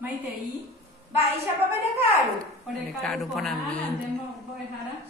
Maitei. Baixa para ver caro. Ore caro ponamento.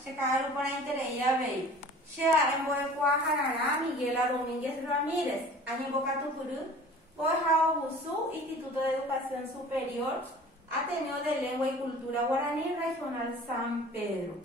Se caro para interella vei. Se en boe Guajarará Miguel Domínguez Ramírez. Año Bocatupuru. Boja Obusu, Instituto de Educación Superior. Ateneo de Lengua y Cultura Guaraní Regional San Pedro.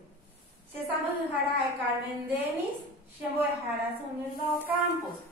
Se estamos de Jara Carmen Denis. Se boe Jara Sunildo Campos.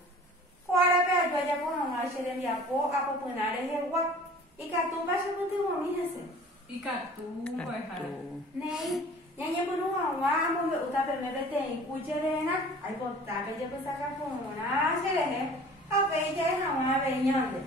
Cuara pe allá por mamá se le envió a populares de Gua. Y Catumba se pudo mírense. Y Catumba Jara. Nei, ñañe por un agua, me gusta perder te cucherena, hay porta que yo pues saca como una serene, a ver ya es agua veñonde.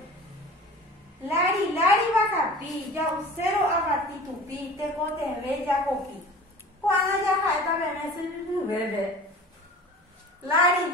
Lari bacapi, ya usero a batitupi, te cote bella copi. Cuando ya jaita bebé se bebé. Lari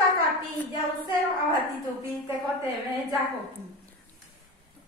bacapi, ya usero a batitupi, te cote bella copi.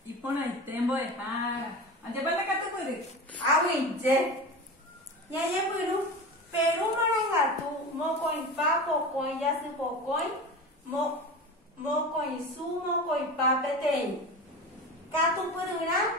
Y pon ahí tembo de Jara. Ante para Catupuri. Awinje. Ñañe Perú marangatu, mocoin pa, pocoin yasi pocoin, mocoin su, mocoin pa petein. Catupurina,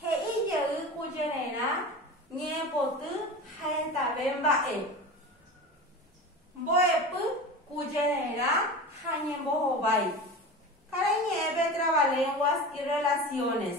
hei ye cujerena, nye potu, haeta bemba e. Boepu, cujerena, hañe bohobai. Carañebe trabalenguas y relaciones.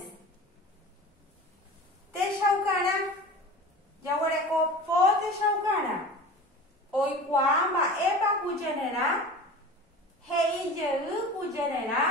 Te chaucana. Yaguareco pote chaucana. Hoy cuamba epa cuyenera. Hei yeu cuyenera.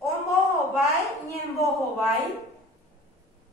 Ombo hobai, ñembo hobai.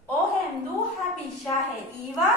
Ohendu hapishaje iba.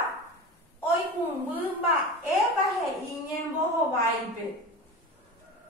Hoy cumbumba epa hei ñembo hobai pe.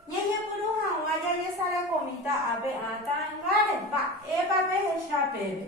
Ñeñe puruja waya yesara comita abe atangare ba epa peje chapebe.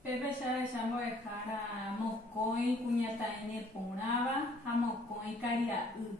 Pepe ya llamo de Jara Moscoy, Cuñata N. Ponaba, Jamoscoy, Caria U.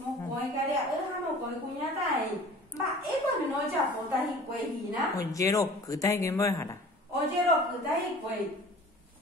Moscoy, Caria U, Jamoscoy, Cuñata N. Ba epa no ya pota hicuejina. Oyero, ¿qué que voy a dejar? Oye, lo que está hicue.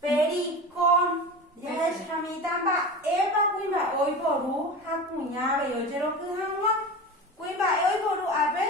Pericón. Ya es jamita ba epa cuimba hoy boru, jacuñabe. Oye, lo que jamua. Cuimba hoy boru abe.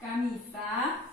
Camisa.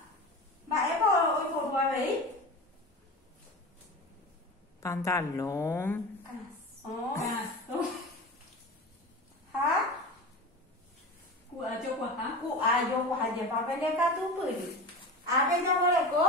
Ba epa hoy boru abe. Pantalón. Caso. Ha? Cuayo Guaja. Ayo guaje papel catupuri. Abe ya boleco.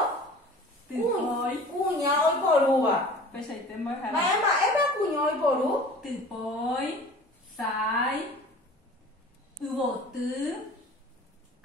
Tipoy. Cuña hoy borúa. Pepe y tembo de Jara. Maema eba cuña hoy ború. Tipoy. Sai. Ubotu.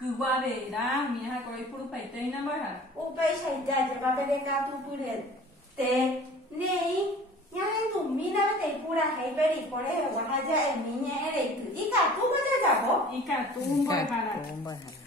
Guavera. Mi hija corre por Upaite y Nambaja. Upe shaita papel catupuri. Te nei. Ya en tu mina te pura heiberi por eso guaja en niña eres tú. Y catupa ya jabo. Y Catumba de Jara. Voy a dejar.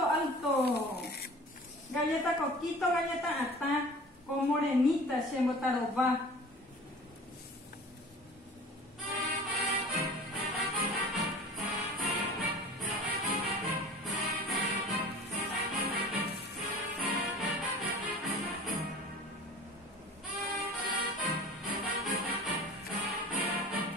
Alto. Galleta coquito, galleta atá, con morenita, chembo tarobá.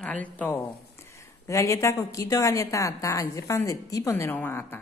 Alto. Galleta coquito, galleta ata. Sepan de tipo de no mata.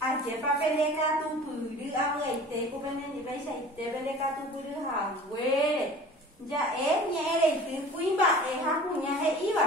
Aje papel catupuri. Abuete cupene ni pe shaite papel catupuri hawe. Ya ñere tu cuimba jacuña he iba.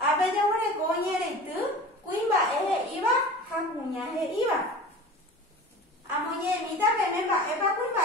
Abe ya boleco ñere tu. Cuimba iba, jacuña iba. Amoñe, mita que me va, epa cuimba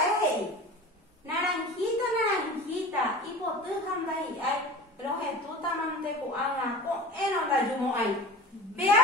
naranjita, y por tu janda y ay, los estuta manteco, ana, con eno yumo ay. Vea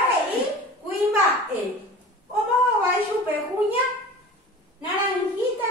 cuimba Omo va chupe cuña, naranjita,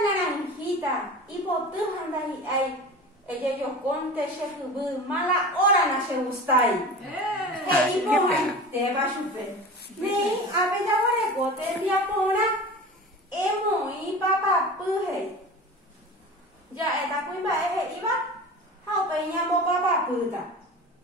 y por tu janda y ay, ella yo conte shehubu mala hora na she gustai. Hei pona te va chupe. Ni apeja vare gote dia pona emo i papa puhe. Ya eta kuimba iba. Hau pe nyamo papa puta.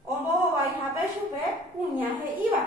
Ombo vai hape chupe punya he iba.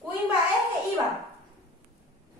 Kuimba iba.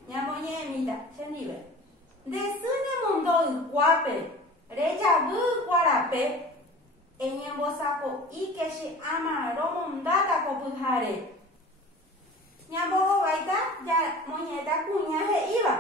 Nyamo nye emita chenibe. De sune mundo guape. Reja bu guarape. Enyembo sapo ikeshi ama romondata ko puhare. Nyambo vaita ya moñeta cuña he iba.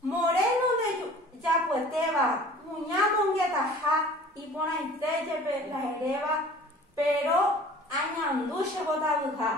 Moreno de ya pueteba cuña mongueta ja y pona iteje la hereba pero añandushe bota buja.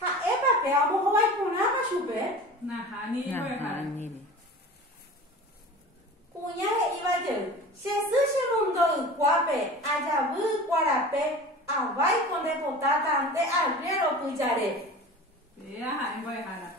Ha epa pe amo vai pona ma chupe. Nahani Nahani. Cuña he iba yo. Se sushi mundo guape allá bu guarape. Avai con deputata ante arriero pujare. Vea, en Guayjara.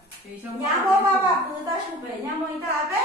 Nyamo baba puta chupe, nyamo ita ape.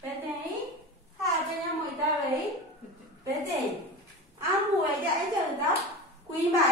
Petei, ha pe nyamo ita vei. Petei. Ambu ella uta, kuima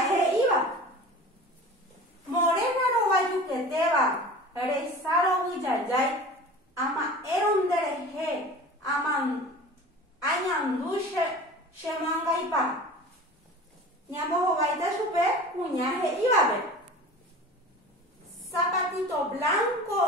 iba. Morena no vayu que teba, reisaro vujayay. Ama erondere he, aman añandushe shemanga ipa. Nyamo vaita chupe, cuñaje iba ver. Zapatito blanco,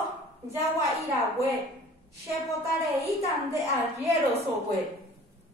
yagua iragüe. Shepotareitan de arriero sopue.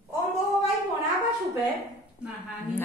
Ombo vai ponaba chupe. Nahani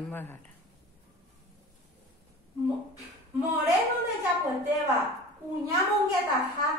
Guayjara. Moreno de chapueteba, cuñamongueta ja.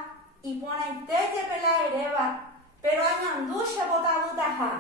Y pone teje pela hereba. Pero añandushe botabuta ja.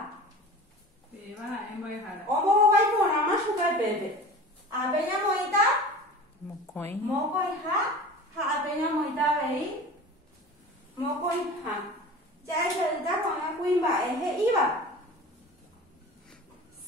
Vea, en Guayjara. Ombo vai ponaba chupe bebe. Apeña moita. Mokoi. Mokoi ha apeña moita vei. Mokoi ha. Ya se con la cuimba iba.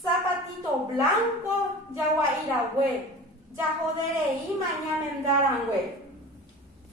Zapatito blanco, yaguairagüe. Ya jodere y mañana mendarangüe.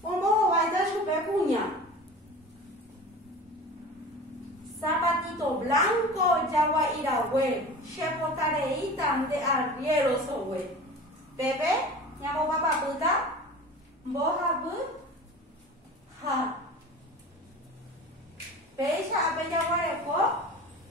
Ombo vaita chupe cuña. Zapatito blanco, yaguairagüe. Shepotareita de arriero sowe. Pepe, llamo papá puta. Boja bu. Ha. Pecha apeya guareco.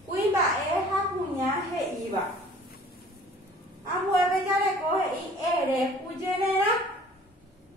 Cuimba eja cuñaje iba. Ambu apeya recoge y ere cuyenera.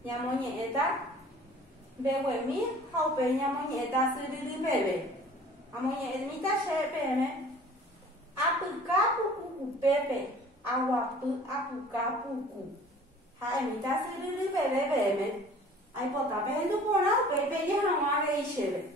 Llamo ñeta. Bebe mi. Jaupe llamo ñeta sirili bebe. Amo ñeta shepeme. Apucapu pepe. Aguapu apucapu. Ha emita sirili bebe bebe. Ay pota pendo pona pepe ya hamare ishebe.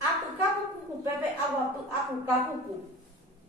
Apucapu pepe aguapu apucapu.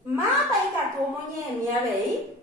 Ma paika to moñe mi abei.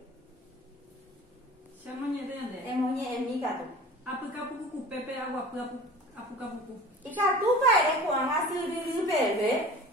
Chamoñe de ande. Moñe mi gato. Apucapucu, pepe, agua, apucapucu. Y que tú pare con así bebé.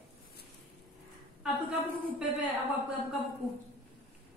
Apucapucu, pepe, agua, apucapucu.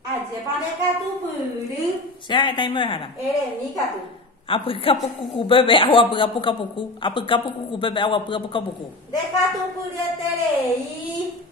Aje pare que tú puri. Sea esta Guayjara. Mi gato. Apucapucu bebe agua pucapucu. Apucapucu bebe agua pucapucu. De que tú puri terei.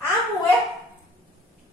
Amue.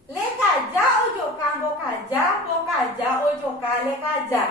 Le calla o yo cambo calla, bo calla o yo cale calla.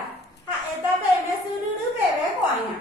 Ha esta bebé sururu bebé coña.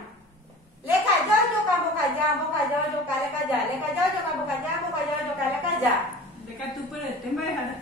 Le calla o yo cambo calla, bo calla o yo cale calla. Le calla o yo cambo calla, bo calla o yo cale calla. De que tú puedes, te Guayjara.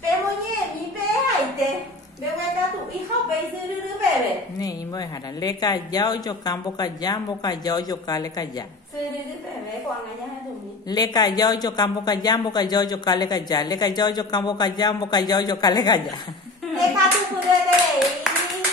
Pemoñe mi peaite. Bebé que tu hijo ve sururu bebé. Ni Guayjara. Le callao yo cambo callambo callao yo cale calla. Sururu bebé coña ya es tu. Le callao yo cambo callambo callao yo cale calla. Le callao yo cambo callambo callao yo cale calla. Le que tú puedes terei.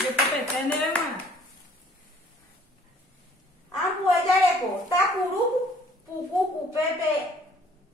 Yo te pretende, hermano. Ampuellareko, takuru, puku, pepe,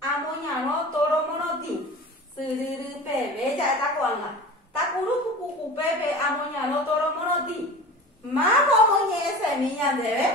amoñano, toro monoti. Sururu pepe, ya está cuanga. Takuru, puku, pepe, amoñano, toro monoti. Mamo moñe semilla debe.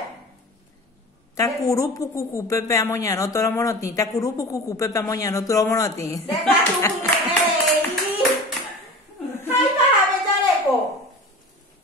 Tacurupu cucu pepe amoñano toro monotín. Tacurupu cucu pepe amoñano toro monotín. De takuru pepe. Hai para petareko.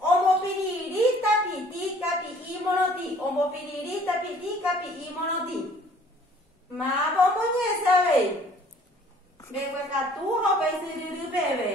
Omo piririta, pitica, ombo piririta pitica pi monoti. Ma bombo nye sabe. Bebe katu ho pe siruru bebe.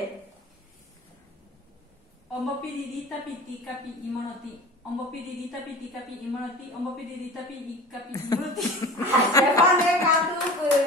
Ombo piririta pitica pi imonoti. Ombo piririta pitica pi imonoti. Ombo piririta pitica pi imonoti. Se pone katu puru.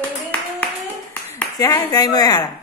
Sai mo hara.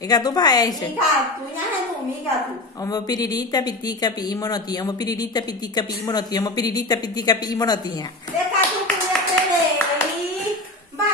Ika tu pa ese. Mika tu nya hanu mika tu. Ombo piririta pitica pi imonoti. Ombo piririta pitica pi imonoti. Ombo piririta pitica pi imonoti. De katu puru tele. Ba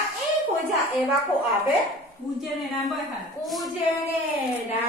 ko ja eva ko abe. Ujenera mboja. Ujenera.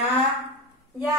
Ya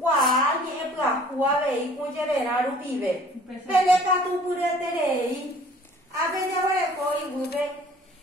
kwa ni epla kuave ujenera rupibe. Pele katu puru tele. Abe ja ko igube.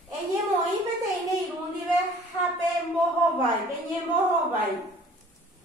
Enye moi pete ine irundi be hape moho bai, penye moho bai.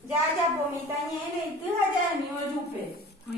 Ja pomita nyene tu haja mi ojupe.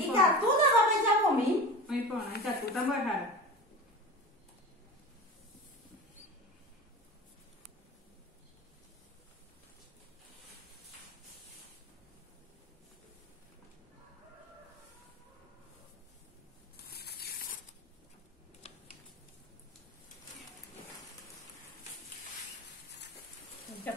Ika tu na hape ja pomi. Oi pona, ika tu ta mboja.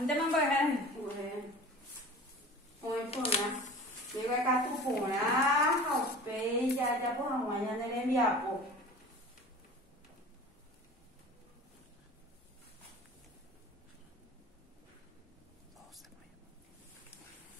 Inte man börjar här. Oi pona. Llega katu pona, hape ja po hawanya nele miapo.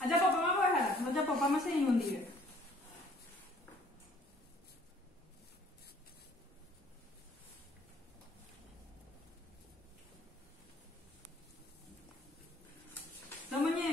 Aja papa man börjar. Aja papa man säger un día.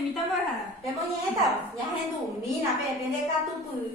Mita börjar. Pemo nyeta, ya hendu mina pe pele katu puru.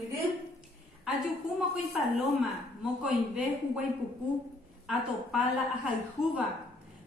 Ayuhu moko y paloma, moko y ve juguay pucú, atopala a jaljuba,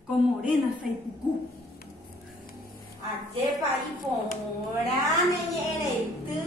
con morena saipucú. Ajepa y pora nyere tu.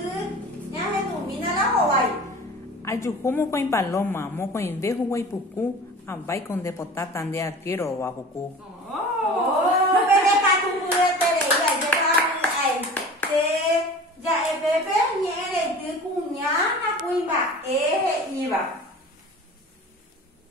Ya hendu mina la howai. Ayuhu moko en paloma, moko en vejo guaypucú, ambai con depotata de arquero o abucú. Oh, pele katu puru tele ya jepa ai te ya bebe nyere tu kunya na kuimba iba.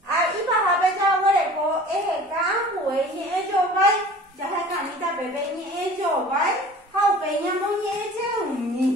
A iba habe ja wore ko ka hue nye jo vai ja ha kanita bebe nye jo vai hau pe nya mo nye che umni.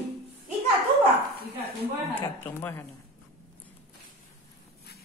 Ika tu ba. Ika tu börjar. Captumbo hana.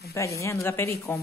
Entonces, ya no da pericom.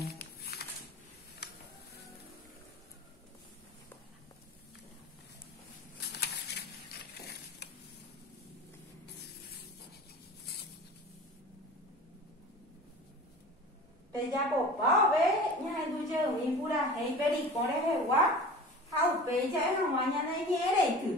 Pe ja po pa ve nya du je mi pura hei peri kore he wa hau pe ja ha nya na nye re tu.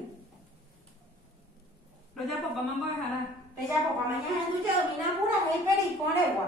Lo ya papa man börjar. Pe ja po pa ma nya du je mi na pura hei peri kore wa.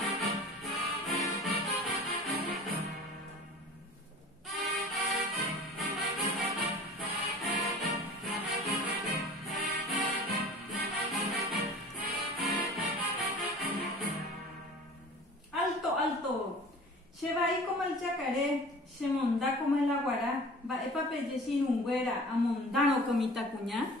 Alto, alto. Se va ahí como el chacaré, se monda como el aguará, va epa pelle sin ungüera, a mondano comita cuñá.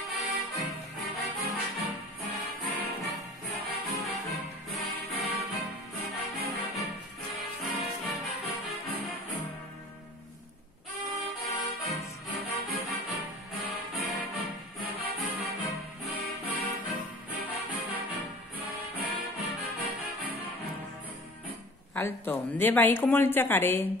Alto, de bahí como el chacaré,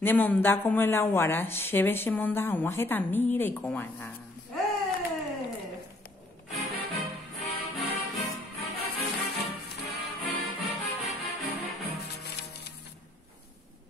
de mondá como el aguara, cheve se monda agua, jeta mire y comana.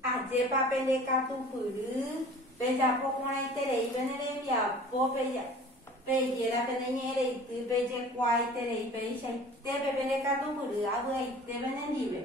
Aje pa pele katu puru, pe ja po kona itere benere bia po pe ja. Pe jera pele nyere tu pe je kwa itere pe ja te pe pele katu puru abu ite benendibe.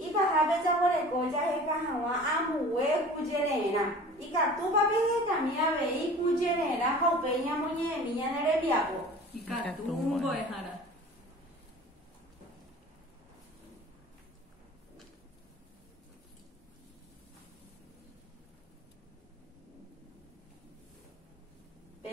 Ika habe ja wore ko ja he ka hawa amu we kujerena. Ika tu pa pe he kamia ve I kujerena hau pe nya mo nye mi nya nere bia po. Ika tu börjar.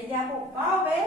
ella popao ve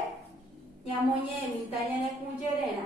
ñamoñe mita ñane kucherena.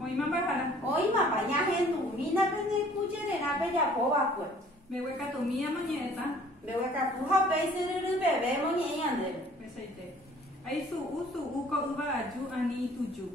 Oima pajara. Hoy mapa ña hendu mina pene kucherena pe ya poba pues. Me hueca tu mía mañeta. Me voy a puja pe siruru bebé moñe ñande. Peseite. Ai su uko uba aju ani tuju.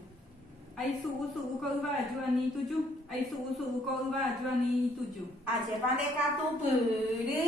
Ai su uko uba aju ani tuju. Ai su uko uba aju ani tuju. Ache pande katu puru.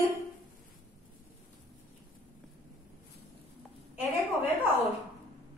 Ere kobe paor.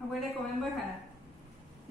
Abuela comen bajara.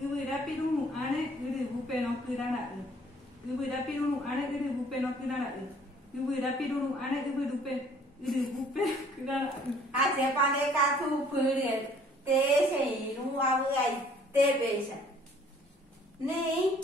Ubira piru ane uribu peno kirana. Ubira piru ane uribu peno kirana. Ubira piru ane uribu kirana. Ache pande katu puru. Te se iru abu ai te pesa. Nei.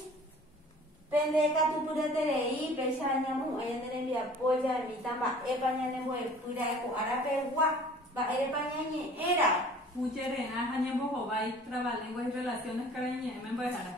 Pende katu puru terei pesa nyamu ayandere li apoya mi tamba epanya nebo pura eko arape wa. Ba ere pañañe era. Mucherena hañemo hobai trabalenguas y relaciones cariñe me bajara.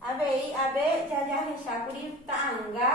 Abe ya he shakuri tanga.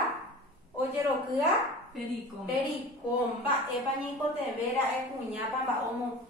Oye rokua. Perico. Pericomba epañico te vera e cuñapa ba omo.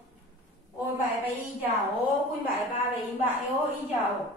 O ba ebe iyao, cuimba eba be imba eo iyao.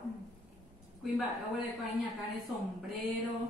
Cuimba ahora coña cane sombrero,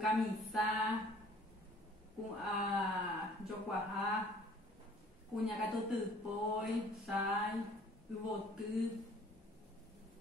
camisa, yocuaja. Cuña gato tupoi, sai, ubotu.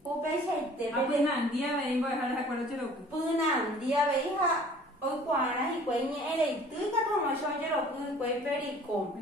Upe shaite be. Apenas día vengo a dejar de acuerdo cheroku. Punan dia be ha. Oi cuana y cueñe ere tu ka tomo shoye roku cue pericom.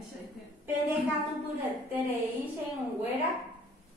Pende katu pure terei se nguera.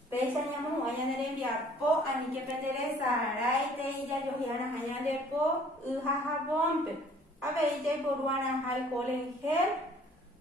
Pesa nyamu añadere enviar po ani que pendere sarai te ya yohiana añade po uhaha bombe. Abe ya poruana alcohol en gel.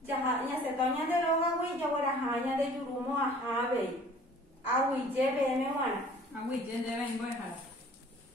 Ya se toña de roga güey ya ahora haña de yurumo a habe. Agüi je be me wana. Agüi je vengo a dejar.